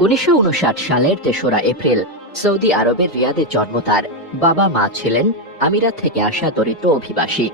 1959 সালের 3রা April Saudi আরবের রিয়াদে জন্ম তার। বাবা মা ছিলেন আমিরাত থেকে আসা দরিদ্র অভিবাসী।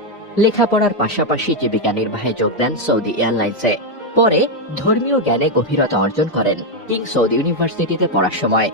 লেখাপড়ার পাশাপাশি জীবিকা নির্বাহে যোগ দেন সৌদি এয়ারলাইন্সে। পরে ধর্মীয় জ্ঞানে গভীরতা অর্জন করেন কিং সৌদি ইউনিভার্সিটিতে পড়ার সময়।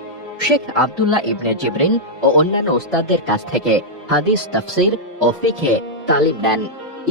শেখ আব্দুল্লাহ ইবনে জিবরিন ও অন্যান্য ওস্তাদদের কাছ থেকে হাদিস, তাফসির ও ফিকহে তালিম নেন।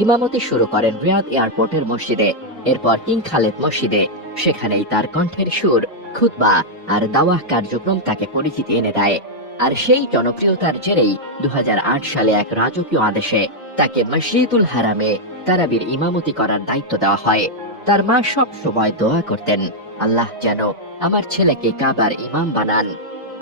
ইমামতি শুরু করেন রিয়াদ এয়ারপোর্টের মসজিদে, এরপর কিং খালেদ মসজিদে। সেখানেই তার কণ্ঠের সুর, খুতবা আর দাওয়াহ কার্যক্রম তাকে পরিচিতি এনে দেয়। আর সেই জনপ্রিয়তার জেরেই 2008 সালে এক রাজকীয় আদেশে তাকে মসজিদুল হারামে তারাবির ইমামতি করার দায়িত্ব দেওয়া হয়। তার মা সব সময় দোয়া করতেন, আল্লাহ যেন আমার ছেলেকে কাবার ইমাম বানান।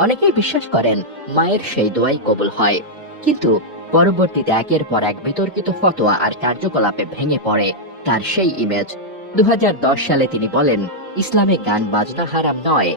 অনেকেই বিশ্বাস করেন মায়ের সেই দোয়াই কবুল হয়, কিন্তু পরবর্তীতে একের পর এক বিতর্কিত ফতোয়া আর কার্যকলাপে ভেঙে পড়ে তার সেই ইমেজ। 2010 সালে তিনি বলেন, ইসলামে গান বাজনা হারাম নয়,